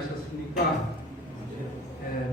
하셨습니까?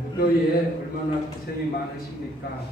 무더위에 얼마나 고생이 많으십니까?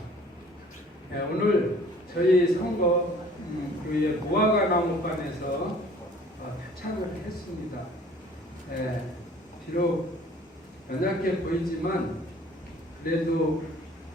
오늘 저희 성거 교회 무화과나무관에서 표창을 했습니다. 비록 연약해 보이지만 그래도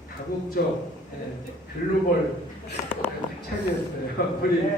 다국적 글로벌 표창이었어요. 우리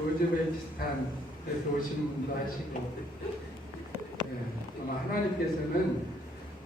우즈베키스탄에서 오신 분도 하시고 하나님께서는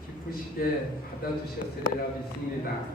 기쁘시게 받아주셨으리라 믿습니다.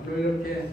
오늘 이렇게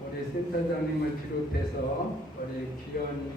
우리 센터장님을 비롯해서 우리 귀한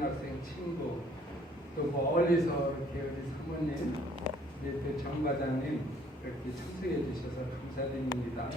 학생 친구 또 멀리서 이렇게 우리 사모님, 우리 또 정과장님 이렇게 참석해 주셔서 감사드립니다.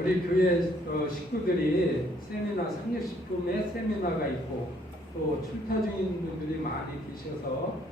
우리 교회 식구들이 세미나 30분의 세미나가 있고 또 출타 중인 분들이 많이 계셔서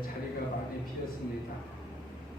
자리가 많이 비었습니다.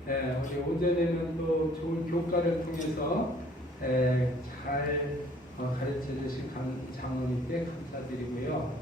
우리 오전에는 또 좋은 교과를 통해서 잘 가르쳐 주신 장로님께 감사드리고요.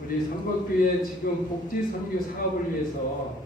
우리 선거교회 지금 복지 선교 사업을 위해서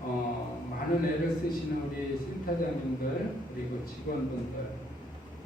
많은 애를 쓰시는 우리 센터장님들 그리고 직원분들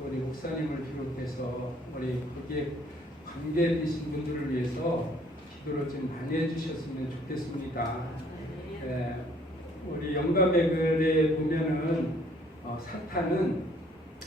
우리 목사님을 비롯해서 우리 거기에 관계되신 분들을 위해서 기도를 좀 많이 해주셨으면 좋겠습니다. 우리 영감의 글에 보면은 사탄은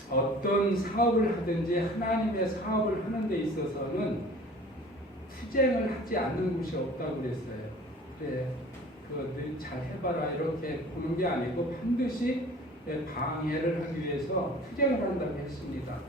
어떤 사업을 하든지 하나님의 사업을 하는 데 있어서는 투쟁을 하지 않는 곳이 없다고 그랬어요. 그거 잘 해봐라 이렇게 보는 게 아니고 반드시 방해를 하기 위해서 투쟁을 한다고 했습니다.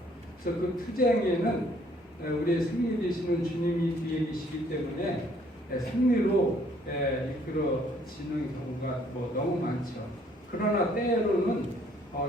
그래서 그 투쟁에는 우리 승리 되시는 주님이 뒤에 계시기 때문에 승리로 이끌어지는 경우가 너무 많죠. 그러나 때로는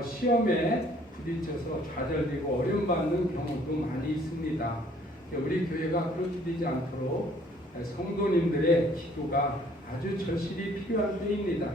시험에 부딪혀서 좌절되고 어려움받는 경우도 많이 있습니다. 우리 교회가 그렇게 되지 않도록 성도님들의 기도가 아주 절실히 필요한 때입니다.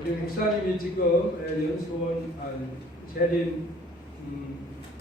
우리 목사님이 지금 연수원 재림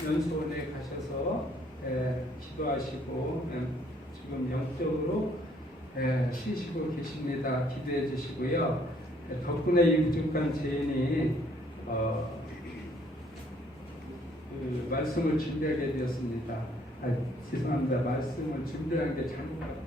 연수원에 가셔서 기도하시고 지금 영적으로 쉬시고 계십니다. 기도해 주시고요. 덕분에 육중간 제인이 그 말씀을 준비하게 되었습니다. 죄송합니다. 말씀을 준비한 게 잘못 같구나.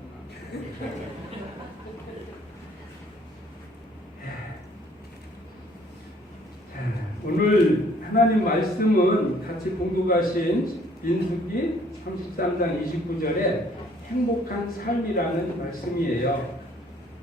오늘 하나님 말씀은 같이 공독하신 민수기 33장 29절에 행복한 삶이라는 말씀이에요.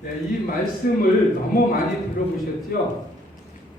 이 말씀을 너무 많이 들어보셨죠?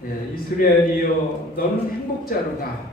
이스라엘이여 너는 행복자로다.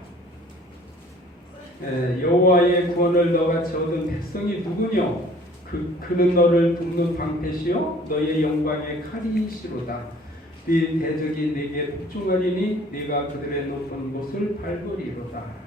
여호와의 구원을 너같이 얻은 백성이 누구뇨? 그는 너를 돕는 방패시요 너의 영광의 칼이시로다. 네 대적이 네게 복종하리니 네가 그들의 높은 곳을 밟으리로다.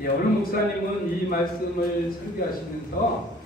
어느 목사님은 이 말씀을 설교하시면서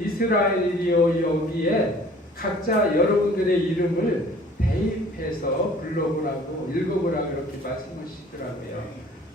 이스라엘이여 여기에 각자 여러분들의 이름을 대입해서 불러보라고 읽어보라고 이렇게 말씀하시더라고요.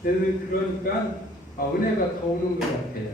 그러니까 은혜가 더 오는 것 같아요.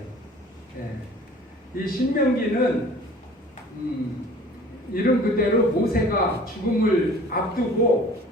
이 신명기는 이름 그대로 모세가 죽음을 앞두고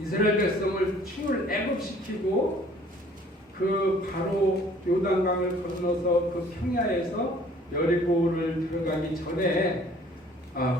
이스라엘 백성을 출애굽시키고 그 바로 요단강을 건너서 그 평야에서 여리고를 들어가기 전에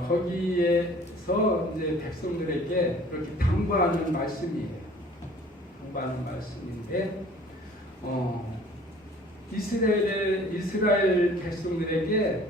거기에서 이제 백성들에게 그렇게 당부하는 말씀이에요. 당부하는 말씀인데 이스라엘 백성들에게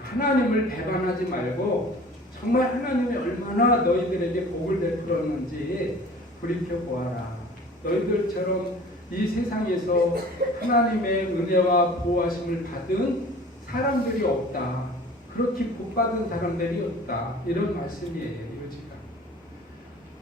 하나님을 배반하지 말고 정말 하나님이 얼마나 너희들에게 복을 베풀었는지 돌이켜 보아라. 너희들처럼 이 세상에서 하나님의 은혜와 보호하심을 받은 사람들이 없다. 그렇게 복받은 사람들이 없다. 이런 말씀이에요. 이거지가.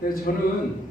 그래서 저는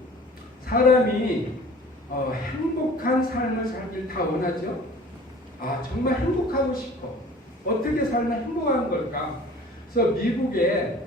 사람이 행복한 삶을 살길 다 원하죠. 정말 행복하고 싶어. 어떻게 살면 행복한 걸까? 그래서 미국의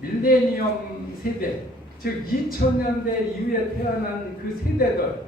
밀레니엄 세대, 즉 2000년대 이후에 태어난 그 세대들,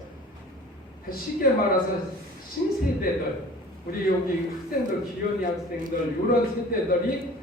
쉽게 말해서 신세대들, 우리 여기 학생들, 기현이 학생들 이런 세대들이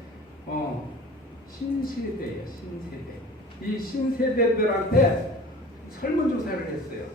신세대예요. 신세대. 이 신세대들한테 설문조사를 했어요.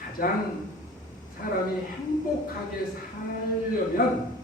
가장 사람이 행복하게 살려면,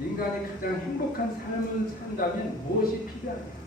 인간이 가장 행복한 삶을 산다면 무엇이 필요하냐?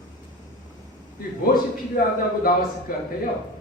무엇이 필요하다고 나왔을 것 같아요?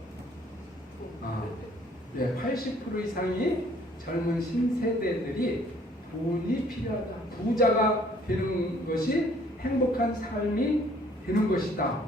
80% 이상이 젊은 신세대들이 돈이 필요하다. 부자가 되는 것이 행복한 삶이 되는 것이다.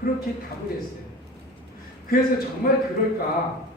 그렇게 답을 했어요. 그래서 정말 그럴까?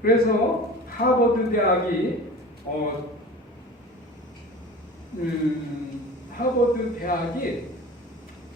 그래서 하버드 대학이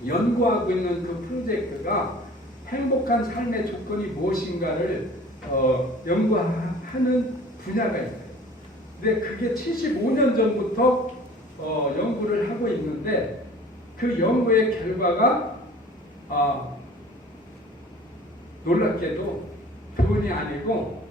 연구하고 있는 그 프로젝트가 행복한 삶의 조건이 무엇인가를 연구하는 분야가 있어요. 근데 그게 75년 전부터 연구를 하고 있는데, 그 연구의 결과가 놀랍게도 돈이 아니고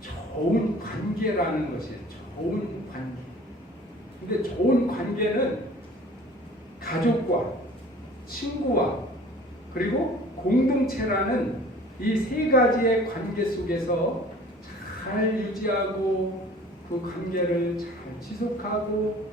좋은 관계라는 것이에요. 좋은 관계. 근데 좋은 관계는 가족과 친구와 그리고 공동체라는 이 세 가지의 관계 속에서 잘 유지하고 그 관계를 잘 지속하고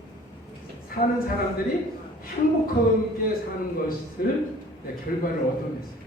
사는 사람들이 행복하게 사는 것을 결과를 얻어냈어요.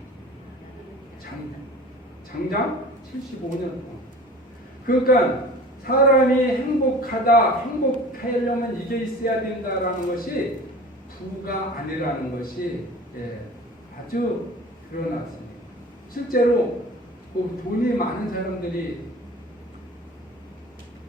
장장 75년 동안. 그러니까 사람이 행복하려면 이게 있어야 된다라는 것이 부가 아니라는 것이 아주 드러났습니다. 실제로 돈이 많은 사람들이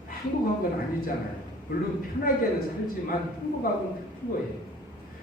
행복한 건 아니잖아요. 물론 편하게는 살지만 행복하고는 틀린 거예요.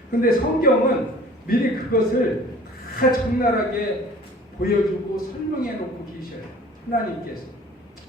그런데 성경은 미리 그것을 다 적나라하게 보여주고 설명해 놓고 계셔요. 하나님께서.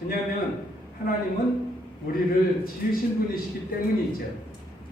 왜냐하면 하나님은 우리를 지으신 분이시기 때문이죠.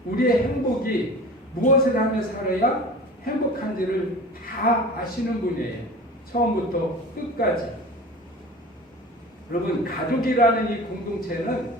우리의 행복이 무엇을 하며 살아야 행복한지를 다 아시는 분이에요. 처음부터 끝까지. 여러분, 가족이라는 이 공동체는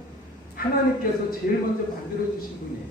하나님께서 제일 먼저 만들어주신 분이에요.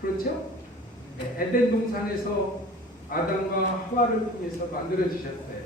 그렇죠? 에덴 동산에서 아담과 하와를 통해서 만들어주셨어요.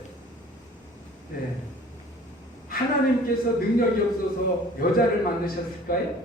하나님께서 능력이 없어서 여자를 만드셨을까요?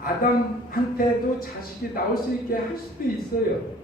아담한테도 자식이 나올 수 있게 할 수도 있어요.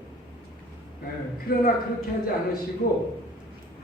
그러나 그렇게 하지 않으시고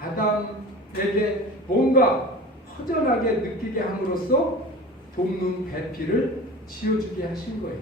아담에게 뭔가 허전하게 느끼게 함으로써 돕는 배필을 지어주게 하신 거예요.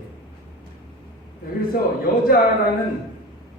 그래서 여자라는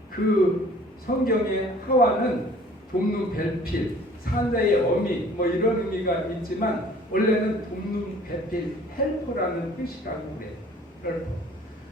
그 성경의 하와는 돕는 배필, 산자의 어미 뭐 이런 의미가 있지만 원래는 돕는 배필, 헬퍼라는 뜻이라고 그래요. 헬퍼.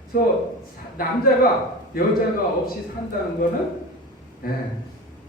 그래서 남자가 여자가 없이 산다는 거는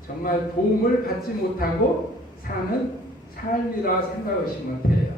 정말 도움을 받지 못하고 사는 삶이라 생각하시면 돼요.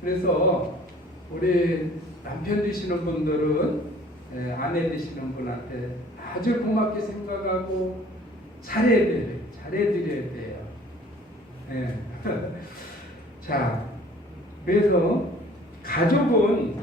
그래서 우리 남편 되시는 분들은 아내 되시는 분한테 아주 고맙게 생각하고 잘해드려야 돼요. 자, 그래서 가족은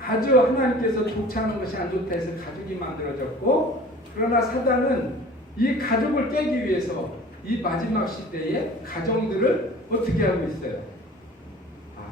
아주 하나님께서 독차하는 것이 안 좋다 해서 가족이 만들어졌고, 그러나 사단은 이 가족을 깨기 위해서 이 마지막 시대에 가정들을 어떻게 하고 있어요?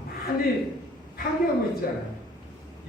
많이 파괴하고 있잖아요.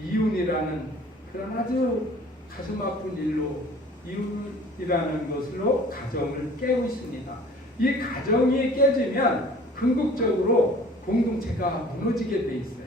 이혼이라는 그런 아주 가슴 아픈 일로, 이혼이라는 것으로 가정을 깨고 있습니다. 이 가정이 깨지면 궁극적으로 공동체가 무너지게 돼 있어요.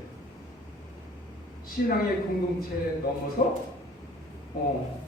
신앙의 공동체 넘어서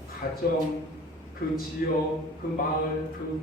가정, 그 지역, 그 마을, 그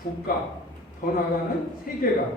국가, 더 나아가는 세계가,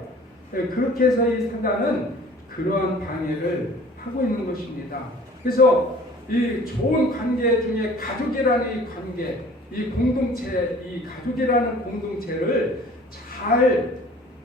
그렇게 해서 이 사단은 그러한 방해를 하고 있는 것입니다. 그래서 이 좋은 관계 중에 가족이라는 이 관계, 이 공동체, 이 가족이라는 공동체를 잘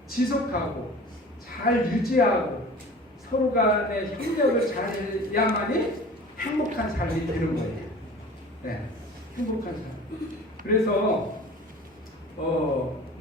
지속하고 잘 유지하고 서로 간의 협력을 잘 해야만이 행복한 삶이 되는 거예요. 행복한 삶. 그래서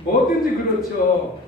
뭐든지 그렇죠.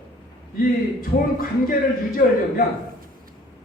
이 좋은 관계를 유지하려면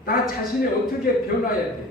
나 자신이 어떻게 변화해야 돼요?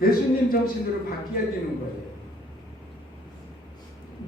예수님 정신으로 바뀌어야 되는 거예요.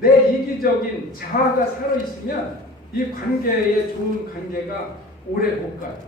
내 이기적인 자아가 살아있으면 이 관계에 좋은 관계가 오래 못 가요.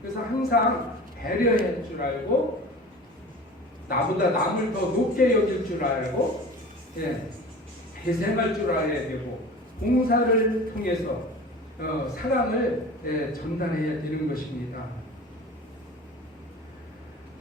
그래서 항상 배려할 줄 알고 나보다 남을 더 높게 여길 줄 알고 배생할 줄 알아야 되고 봉사를 통해서 사랑을 전달해야 되는 것입니다.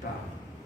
자,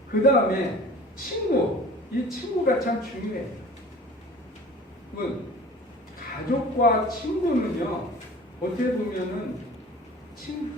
그 다음에 친구. 이 친구가 참 중요해요. 가족과 친구는요, 어떻게 보면은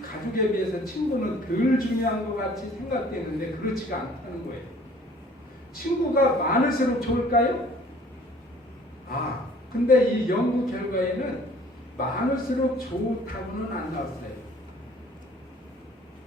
가족에 비해서 친구는 덜 중요한 것 같이 생각되는데 그렇지가 않다는 거예요. 친구가 많을수록 좋을까요? 근데 이 연구 결과에는 많을수록 좋다고는 안 나왔어요.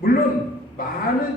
물론 많은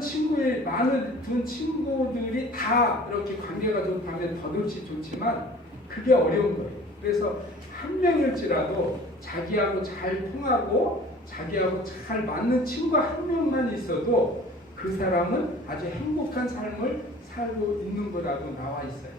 둔 친구들이 다 이렇게 관계가 좋다면 더없이 좋지만 그게 어려운 거예요. 그래서 한 명일지라도 자기하고 잘 통하고 자기하고 잘 맞는 친구 한 명만 있어도 그 사람은 아주 행복한 삶을 살고 있는 거라고 나와 있어요.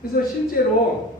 그래서 실제로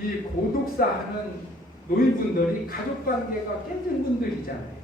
이 고독사 하는 노인분들이 가족관계가 깨진 분들이잖아요.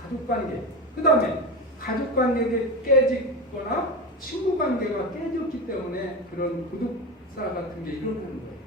가족관계. 그 다음에 가족관계가 깨지거나 친구관계가 깨졌기 때문에 그런 고독사 같은 게 일어나는 거예요.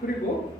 그리고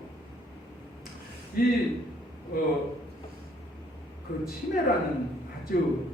그 치매라는 아주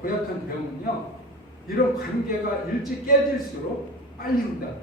고약한 병은요, 이런 관계가 일찍 깨질수록 빨리 온다고 해요.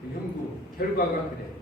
그 연구 결과가 그래요.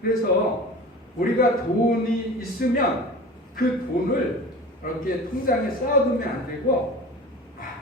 그래서 우리가 돈이 있으면 그 돈을 이렇게 통장에 쌓아두면 안 되고,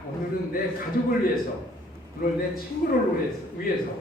오늘은 내 가족을 위해서, 오늘 내 친구를 위해서,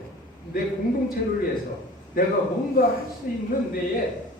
내 공동체를 위해서 내가 뭔가 할 수 있는 데에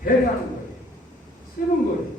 배려하는 거예요. 쓰는 거예요.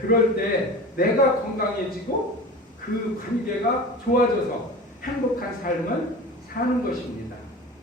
그럴 때 내가 건강해지고 그 관계가 좋아져서 행복한 삶을 사는 것입니다.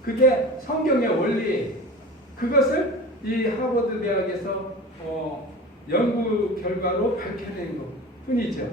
그게 성경의 원리예요. 그것을 이 하버드 대학에서 연구 결과로 밝혀낸 것 뿐이죠.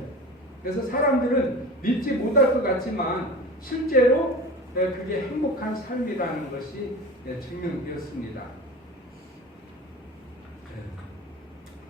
그래서 사람들은 믿지 못할 것 같지만 실제로 그게 행복한 삶이라는 것이 증명되었습니다.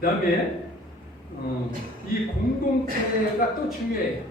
그 다음에 이 공동체가 또 중요해요.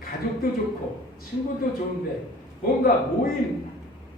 가족도 좋고 친구도 좋은데 뭔가 모임,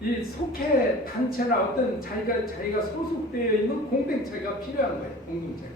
이 속해 단체나 어떤 자기가 소속되어 있는 공동체가 필요한 거예요. 공동체가.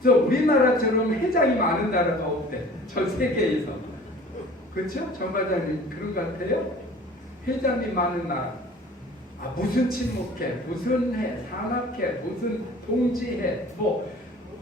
그래서 우리나라처럼 회장이 많은 나라가 없대. 전 세계에서. 그렇죠? 정 과장님 그런 것 같아요? 회장이 많은 나라. 무슨 친목회, 무슨 회, 산악회, 무슨 동지회,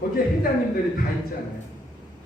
거기에 회장님들이 다 있잖아요.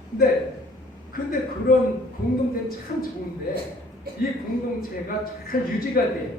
근데 그런 공동체는 참 좋은데 이 공동체가 잘 유지가 돼요.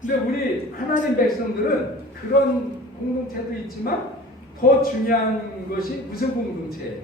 근데 우리 하나님 백성들은 그런 공동체도 있지만 더 중요한 것이 무슨 공동체예요?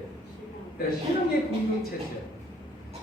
신앙의 공동체죠.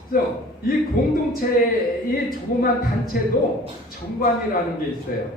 그래서 이 공동체의 조그만 단체도 정관이라는 게 있어요.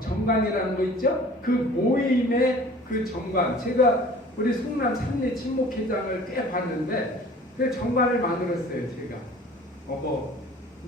정관이라는 거 있죠? 그 모임의 그 정관. 제가 우리 성남 삼리 친목회장을 꽤 봤는데 그 정관을 만들었어요. 제가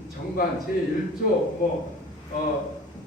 정관 제1조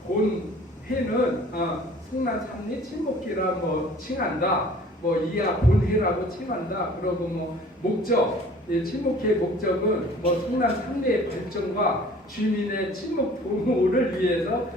본회는 성남 삼리 친목회라 칭한다. 이하 본회라고 칭한다. 그러고 목적, 친목회의 목적은 성남 삼리의 발전과 주민의 친목 보호를 위해서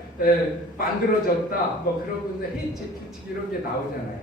만들어졌다. 그러고 해치, 규칙 이런 게 나오잖아요.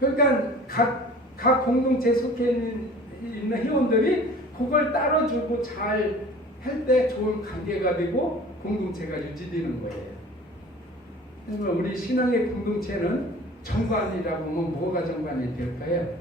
그러니까 각 공동체에 속해 있는 회원들이 그걸 따라주고 잘 할 때 좋은 관계가 되고 공동체가 유지되는 거예요. 그래서 우리 신앙의 공동체는 정관이라고 하면 뭐가 정관이 될까요?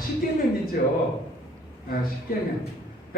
십계명이죠. 십계명.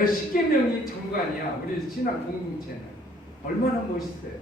십계명이 정관이야. 우리 신앙 공동체는. 얼마나 멋있어요.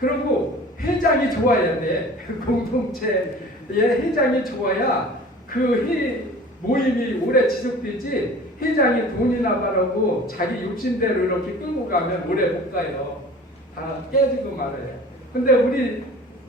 그리고 회장이 좋아야 돼. 공동체의 회장이 좋아야 그 모임이 오래 지속되지. 회장이 돈이나 바라고 자기 욕심대로 이렇게 끌고 가면 오래 못 가요. 다 깨지고 말아요. 근데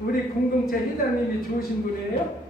우리 공동체 회장님이 좋으신 분이에요?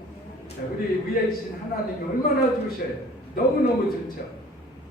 우리 위에 계신 하나님이 얼마나 좋으셔요. 너무너무 좋죠.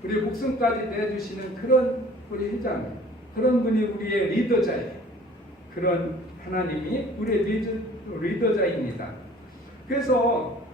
우리 목숨까지 내주시는 그런 우리 회장님, 그런 분이 우리의 리더자예요. 그런 하나님이 우리의 리더자입니다. 그래서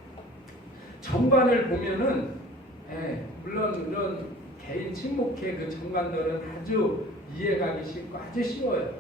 정관을 보면은 물론 개인 침묵회 그 정관들은 아주 이해가기 쉽고 아주 쉬워요.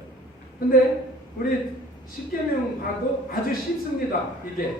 근데 우리 십계명 봐도 아주 쉽습니다. 이게.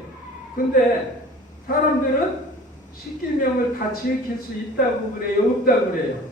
근데 사람들은 십계명을 다 지킬 수 있다고 그래요? 없다고 그래요?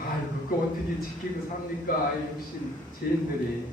아이고 그거 어떻게 지키고 삽니까? 역시 죄인들이.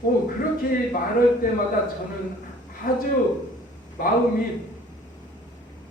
그렇게 말할 때마다 저는 아주 마음이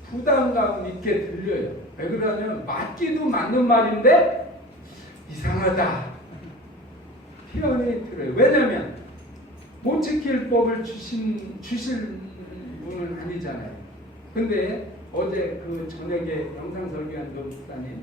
부담감 있게 들려요. 왜 그러냐면 맞기도 맞는 말인데 이상하다 표현이 들어요. 왜냐하면 못 지킬 법을 주실 분은 아니잖아요. 근데 어제 그 저녁에 영상 설교한 목사님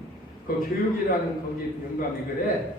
그 교육이라는 거기 영감이 그래,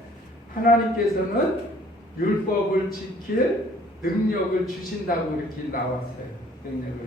하나님께서는 율법을 지킬 능력을 주신다고 이렇게 나왔어요. 능력을,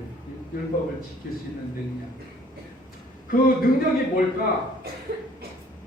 율법을 지킬 수 있는 능력. 그 능력이 뭘까?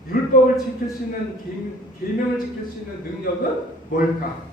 율법을 지킬 수 있는, 계명을 지킬 수 있는 능력은 뭘까?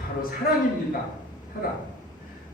바로 사랑입니다. 사랑.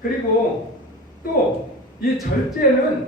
그리고 또 이 절제는요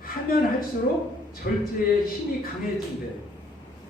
하면 할수록 절제의 힘이 강해진대요.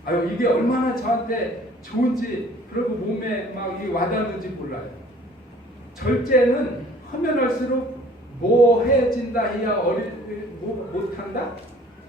아유 이게 얼마나 저한테 좋은지, 그리고 몸에 막 와닿는지 몰라요. 절제는 하면 할수록 뭐해진다 해야 못한다.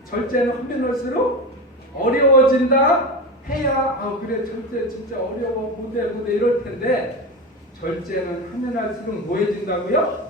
절제는 하면 할수록 어려워진다 해야 그래 절제 진짜 어려워 못해 이럴 텐데, 절제는 하면 할수록 뭐해진다고요?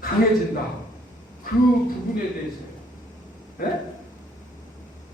강해진다. 그 부분에 대해서요. 네?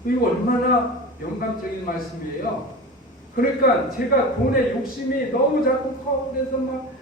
이거 얼마나 영감적인 말씀이에요. 그러니까 제가 돈에 욕심이 너무 자꾸 커, 그래서 막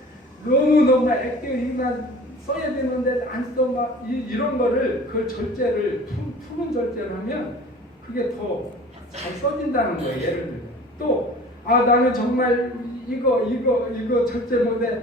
너무 액티브나 써야 되는데 안 써, 막 이런 거를, 그 절제를 푸는 절제를 하면 그게 더 잘 써진다는 거예요. 예를 들면 또 나는 정말 이거 절제 못해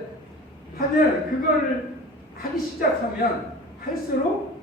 하면, 그걸 하기 시작하면 할수록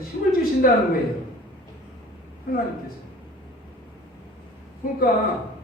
힘을 주신다는 거예요. 하나님께서. 그러니까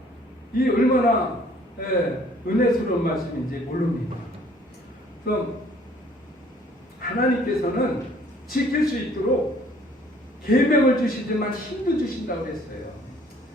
이 얼마나 은혜스러운 말씀인지 모릅니다. 그럼 하나님께서는 지킬 수 있도록 계명을 주시지만 힘도 주신다고 했어요.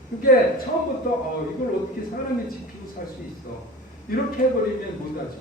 그게 처음부터 이걸 어떻게 사람이 지키고 살 수 있어, 이렇게 해버리면 못하죠.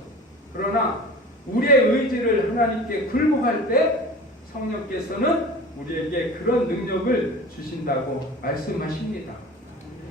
그러나 우리의 의지를 하나님께 굴복할 때 성령께서는 우리에게 그런 능력을 주신다고 말씀하십니다.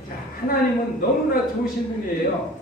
자, 하나님은 너무나 좋으신 분이에요.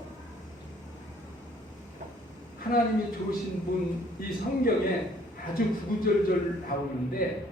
하나님이 좋으신 분, 이 성경에 아주 구구절절 나오는데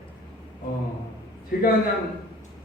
제가 그냥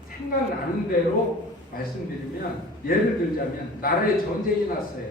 생각나는 대로 말씀드리면, 예를 들자면 나라에 전쟁이 났어요.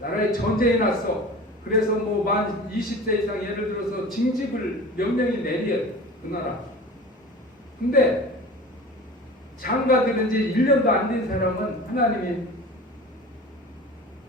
나라에 전쟁이 났어. 그래서 만 20세 이상 예를 들어서 징집을 명령이 내려요. 그 나라. 근데 장가들은 이제 1년도 안 된 사람은 하나님이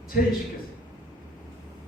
제의시켰어요.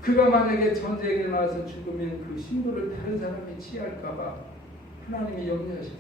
그가 만약에 전쟁에 나와서 죽으면 그 신부를 다른 사람이 취할까봐 하나님이 염려하셨어요.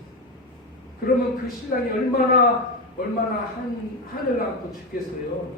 그러면 그 신랑이 얼마나 한을 안고 죽겠어요.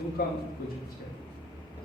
눈 감고 죽지.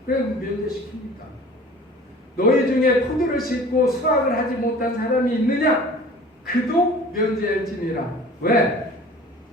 그래서 면제시킵니다. 너희 중에 포도를 심고 수확을 하지 못한 사람이 있느냐? 그도 면제할지니라. 왜?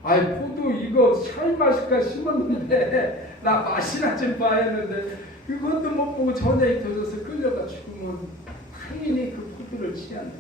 포도 이거 샤인마스카 심었는데 나 맛이나 좀 봐야 했는데 그것도 못 보고 전쟁이 터져서 끌려가 죽으면 당연히 그 포도를 취한다.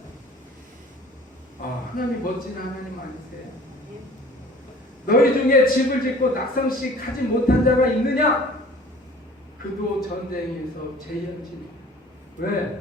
하나님 멋진 하나님 아니세요? 너희 중에 집을 짓고 낙성식 하지 못한 자가 있느냐? 그도 전쟁에서 재현지니. 왜?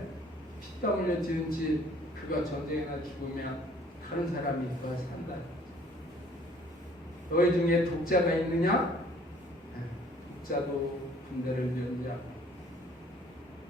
피땀 흘려 지은 집, 그가 전쟁에나 죽으면 다른 사람이 그걸 산다. 너희 중에 독자가 있느냐? 독자도 군대를 면제하고.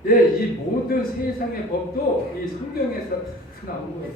이 모든 세상의 법도 이 성경에서 다 나온 거예요.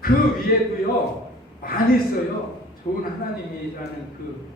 그 위에도요 많이 있어요. 좋은 하나님이라는 그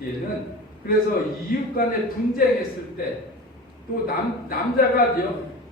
예는. 그래서 이웃 간에 분쟁했을 때, 또 남자가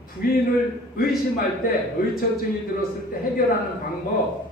부인을 의심할 때, 의처증이 들었을 때 해결하는 방법,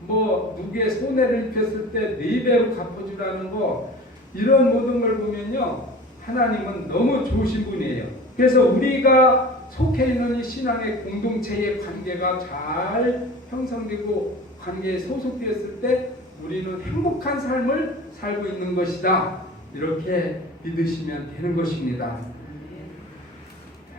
뭐 누구의 손해를 입혔을 때 4배로 갚아주라는 거, 이런 모든 걸 보면요, 하나님은 너무 좋으신 분이에요. 그래서 우리가 속해 있는 이 신앙의 공동체의 관계가 잘 형성되고 관계에 소속되었을 때 우리는 행복한 삶을 살고 있는 것이다. 이렇게 믿으시면 되는 것입니다.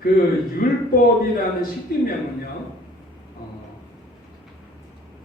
그 율법이라는 십계명은요,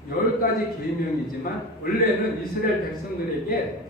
10가지 계명이지만 원래는 이스라엘 백성들에게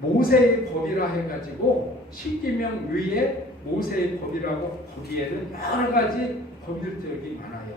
모세의 법이라 해가지고 십계명 위에 모세의 법이라고, 거기에는 여러 가지 법률적이 많아요.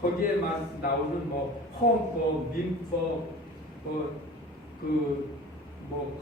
거기에만 나오는 뭐 헌법, 민법,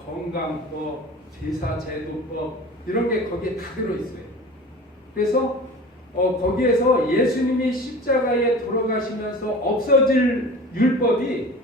건강법, 제사제도법, 이런 게 거기에 다 들어있어요. 그래서 거기에서 예수님이 십자가에 돌아가시면서 없어질 율법이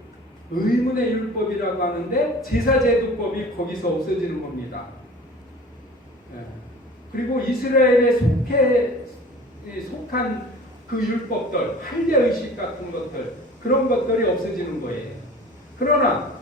의문의 율법이라고 하는데, 제사제도법이 거기서 없어지는 겁니다. 그리고 이스라엘에 속한 그 율법들, 할례의식 같은 것들, 그런 것들이 없어지는 거예요. 그러나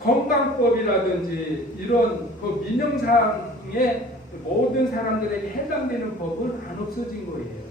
건강법이라든지 이런 그 민영상의 모든 사람들에게 해당되는 법은 안 없어진 거예요.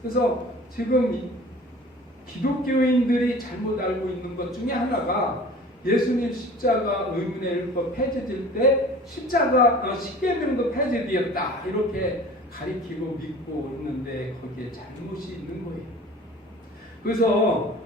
그래서 지금 기독교인들이 잘못 알고 있는 것 중에 하나가, 예수님 십자가 의문의 율법 폐지될 때 십자가 십계명도 폐지되었다 이렇게 가리키고 믿고 있는데 거기에 잘못이 있는 거예요. 그래서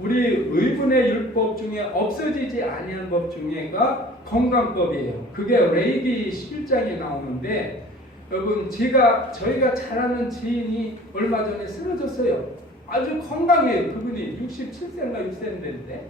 우리 의문의 율법 중에 없어지지 아니한 법 중에가 건강법이에요. 그게 레위기 11장에 나오는데, 여러분 저희가 잘 아는 지인이 얼마 전에 쓰러졌어요. 아주 건강해요. 그분이 67세인가 6세인데,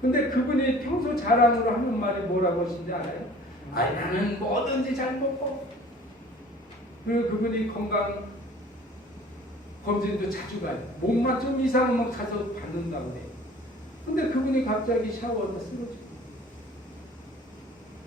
근데 그분이 평소 자랑으로 하는 말이 뭐라고 하신지 알아요? 나는 뭐든지 잘 먹고, 그리고 그분이 건강 검진도 자주 가요. 몸만 좀 이상하면 가서 받는다고 해요. 근데 그분이 갑자기 샤워하다 쓰러지고,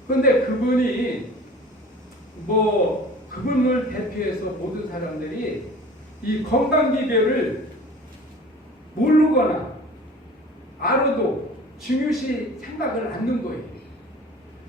근데 그분이 그분을 대표해서 모든 사람들이 이 건강 비결을 모르거나 알아도 중요시 생각을 않는 거예요.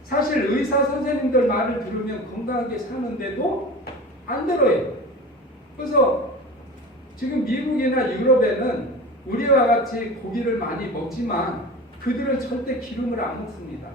사실 의사 선생님들 말을 들으면 건강하게 사는데도 안 들어요. 그래서 지금 미국이나 유럽에는 우리와 같이 고기를 많이 먹지만 그들은 절대 기름을 안 먹습니다.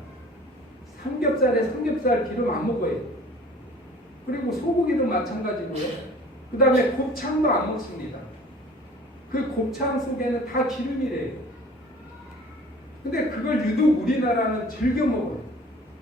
삼겹살에 삼겹살 기름 안 먹어요. 그리고 소고기도 마찬가지고요. 그 다음에 곱창도 안 먹습니다. 그 곱창 속에는 다 기름이래요. 근데 그걸 유독 우리나라는 즐겨 먹어요.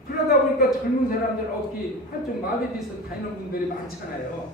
그러다 보니까 젊은 사람들 어깨 한쪽 마비돼서 다니는 분들이 많잖아요.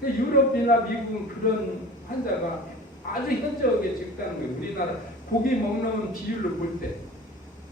근데 유럽이나 미국은 그런 환자가 아주 현저하게 적다는 거예요. 우리나라 고기 먹는 비율을 볼 때.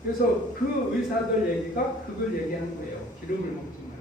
그래서 그 의사들 얘기가 그걸 얘기하는 거예요. 기름을 먹지만.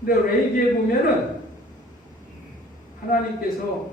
근데 레위기에 보면은 하나님께서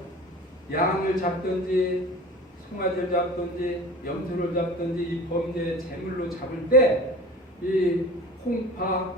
양을 잡든지 송아지를 잡든지 염소를 잡든지 이 범죄 제물로 잡을 때 이 홍파,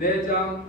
내장,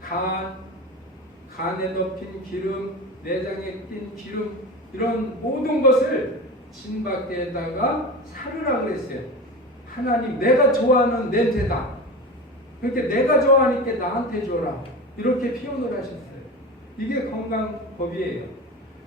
간에 덮인 기름, 내장에 낀 기름, 이런 모든 것을 진밖에다가 사르라고 그랬어요. 하나님, 내가 좋아하는 냄새다. 그렇게 내가 좋아하니까 나한테 줘라. 이렇게 표현을 하셨어요. 이게 건강법이에요.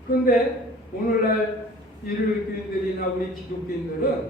그런데 오늘날 일요일교인들이나 우리 기독교인들은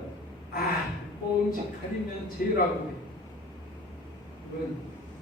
음식 가리면 제일하고 해요.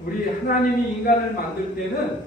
우리 하나님이 인간을 만들 때는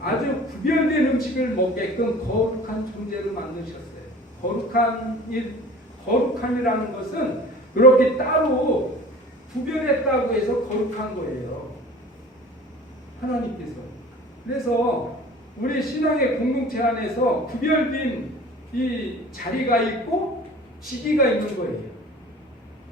아주 구별된 음식을 먹게끔 거룩한 존재로 만드셨어요. 거룩함이라는 것은 그렇게 따로 구별했다고 해서 거룩한 거예요. 하나님께서. 그래서 우리 신앙의 공동체 안에서 구별된 이 자리가 있고 지기가 있는 거예요.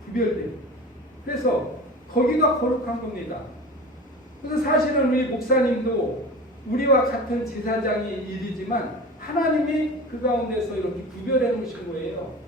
구별된. 그래서 거기가 거룩한 겁니다. 그래서 사실은 우리 목사님도 우리와 같은 제사장의 일이지만 하나님이 그 가운데서 이렇게 구별해 놓으신 거예요.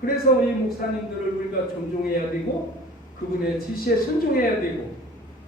그래서 이 목사님들을 우리가 존중해야 되고 그분의 지시에 순종해야 되고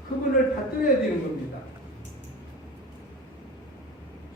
그분을 받들어야 되는 겁니다.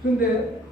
그런데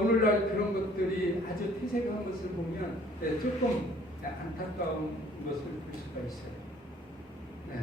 오늘날 그런 것들이 아주 퇴색한 것을 보면 조금 안타까운 것을 볼 수가 있어요. 네.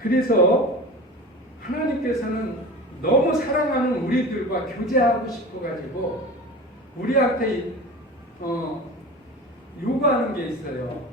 그래서 하나님께서는 너무 사랑하는 우리들과 교제하고 싶어가지고 우리한테 요구하는 게 있어요.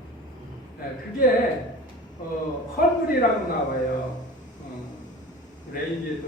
그게 헌물이라고 나와요. 레이기에도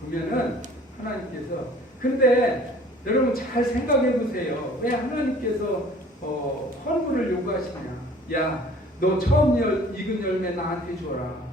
보면은 하나님께서 근데 여러분 잘 생각해 보세요. 왜 하나님께서 헌물을 요구하시냐? 야, 너 처음 익은 열매 나한테 줘라.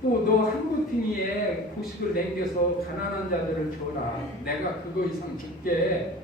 또 너 한 구퉁이에 곡식을 남겨서 가난한 자들을 줘라. 내가 그거 이상 줄게.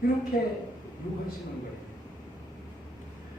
이렇게 요구하시는 거예요.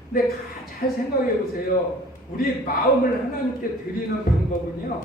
근데 잘 생각해 보세요. 우리 마음을 하나님께 드리는 방법은요,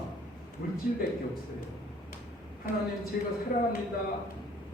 물질밖에 없어요. 하나님 제가 사랑합니다.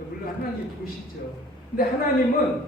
물론 하나님 보시죠. 근데 하나님은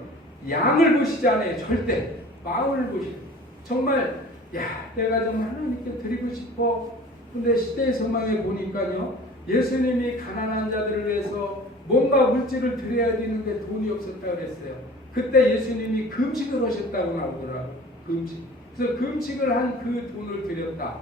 양을 보시지 않아요. 절대 마음을 보시죠. 정말 내가 좀 하나님께 드리고 싶어. 근데 시대의 소망에 보니까요, 예수님이 가난한 자들을 위해서 뭔가 물질을 드려야 되는데 돈이 없었다고 그랬어요. 그때 예수님이 금식을 하셨다고 나오더라고요. 금식. 그래서 금식을 한 그 돈을 드렸다.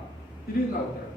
이렇게 나오더라고요.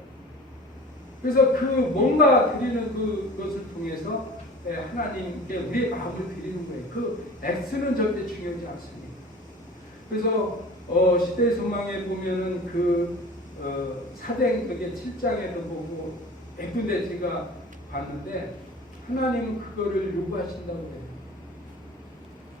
그래서 그 뭔가 드리는 그것을 통해서 하나님께 우리의 마음을 드리는 거예요. 그 액수는 절대 중요하지 않습니다. 그래서 시대의 소망에 보면은 사도행전 7장에도 보고 몇 군데 제가 봤는데 하나님은 그거를 요구하신다고 해요.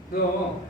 그래서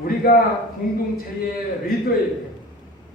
우리가 공동체의 리더예요.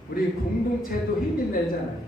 우리 공동체도 힘이 내잖아요.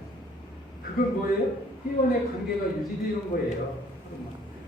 그건 뭐예요? 회원의 관계가 유지되는 거예요.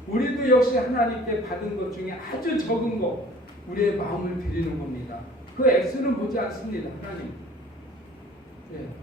우리도 역시 하나님께 받은 것 중에 아주 적은 거 우리의 마음을 드리는 겁니다. 그 액수는 보지 않습니다. 하나님.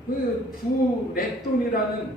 그 두 렛돈이라는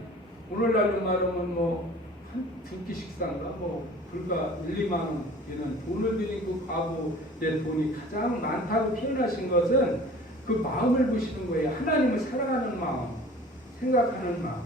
오늘날로 말하면 한 두 끼 식사인가 불과 1, 2만 원 이런 돈을 드리고 과부의 돈이 가장 많다고 표현하신 것은 그 마음을 보시는 거예요. 하나님을 사랑하는 마음, 생각하는 마음.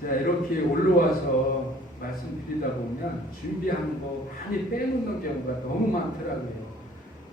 자, 이렇게 올라와서 말씀드리다 보면 준비한 거 많이 빼놓는 경우가 너무 많더라고요.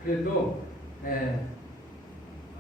그래도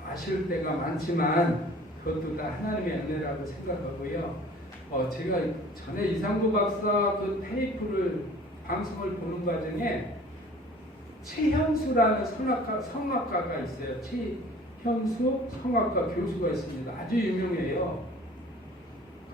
아쉬울 때가 많지만 그것도 다 하나님의 은혜라고 생각하고요. 제가 전에 이상구 박사 그 테이프를 방송을 보는 과정에 최현수라는 성악가가 있어요. 최현수 성악가 교수가 있습니다. 아주 유명해요.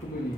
그분이.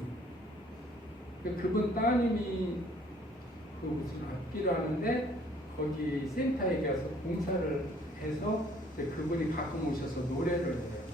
그분 따님이 그 무슨 악기를 하는데 거기 센터에 가서 봉사를 해서 그분이 가끔 오셔서 노래를 해요.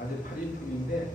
아주 바리톤인데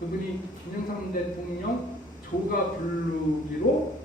그분이 김영삼 대통령 조가 부르기로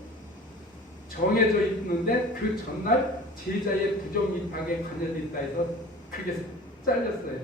정해져 있는데 그 전날 제자의 부정 입학에 관여됐다 해서 그게 잘렸어요.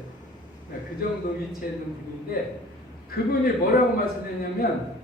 그 정도 위치에 있는 분인데 그분이 뭐라고 말씀했냐면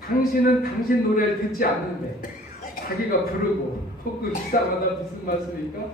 당신은 당신 노래를 듣지 않는데 자기가 부르고 그 이상하다 무슨 말씀입니까?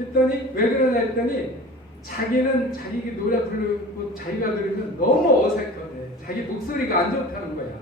했더니 왜 그러냐 했더니 자기는 자기 노래 부르고 자기가 들으면 너무 어색하대. 자기 목소리가 안 좋다는 거야.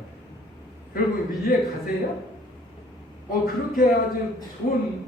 여러분 이해 가세요? 그렇게 아주 좋은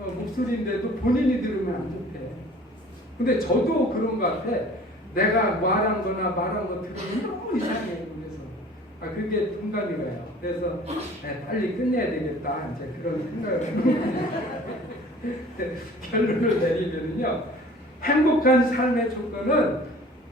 목소리인데도 본인이 들으면 안 좋대. 근데 저도 그런 것 같아. 내가 말한 거나 말한 거 들으면 너무 이상해. 그래서 그게 동감이 가요. 그래서 빨리 끝내야 되겠다. 이제 그런 생각을 해요. 결론을 내리면요. 행복한 삶의 조건은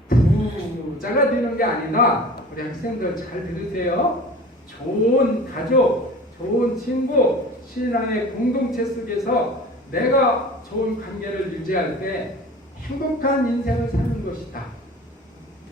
부자가 되는 게 아니다. 우리 학생들 잘 들으세요. 좋은 가족, 좋은 친구, 신앙의 공동체 속에서 내가 좋은 관계를 유지할 때 행복한 인생을 사는 것이다.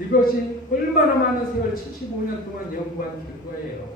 이것이 얼마나 많은 세월 75년 동안 연구한 결과예요.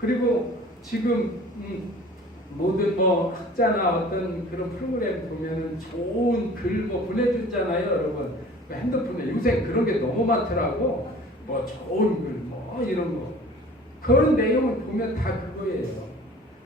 그리고 지금 모든 학자나 어떤 그런 프로그램 보면은 좋은 글 보내주잖아요, 여러분. 핸드폰에 요새 그런 게 너무 많더라고. 좋은 글 이런 거. 그런 내용을 보면 다 그거예요.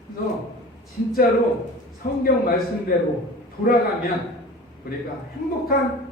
그래서 진짜로 성경 말씀대로 돌아가면 우리가 행복한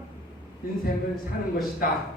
인생을 사는 것이다.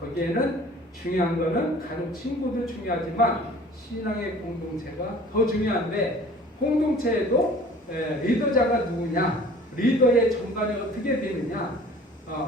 거기에는 중요한 거는 가족 친구도 중요하지만 신앙의 공동체가 더 중요한데, 공동체에도 리더자가 누구냐, 리더의 전관이 어떻게 되느냐,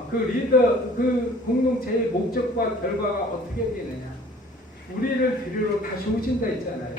그 공동체의 목적과 결과가 어떻게 되느냐, 우리를 데리러 다시 오신다 했잖아요.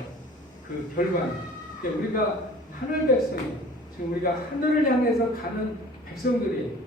그 결과는 우리가 하늘 백성이, 지금 우리가 하늘을 향해서 가는 백성들이,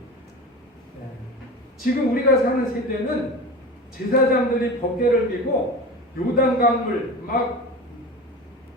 지금 우리가 사는 세대는 제사장들이 법궤를 들고 요단강물 막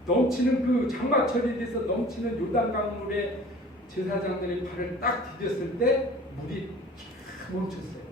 넘치는 그 장마철이 돼서 넘치는 요단강물에 제사장들이 발을 딱 디뎠을 때 물이 쫙 멈췄어요.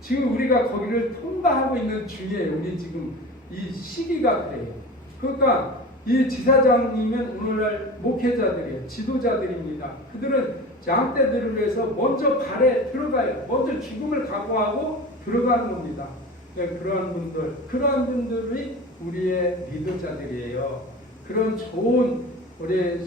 지금 우리가 거기를 통과하고 있는 중이에요. 우리 지금 이 시기가 그래요. 그러니까 이 지사장이면 오늘날 목회자들이에요. 지도자들입니다. 그들은 장대들을 위해서 먼저 발에 들어가요. 먼저 죽음을 각오하고 들어가는 겁니다. 그러한 분들이 우리의 리더자들이에요. 그런 좋은 우리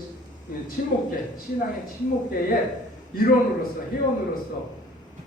친목계, 신앙의 친목계의 일원으로서, 회원으로서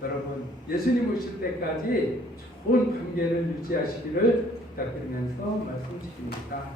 여러분 예수님 오실 때까지 좋은 관계를 유지하시기를 부탁드리면서 말씀드립니다.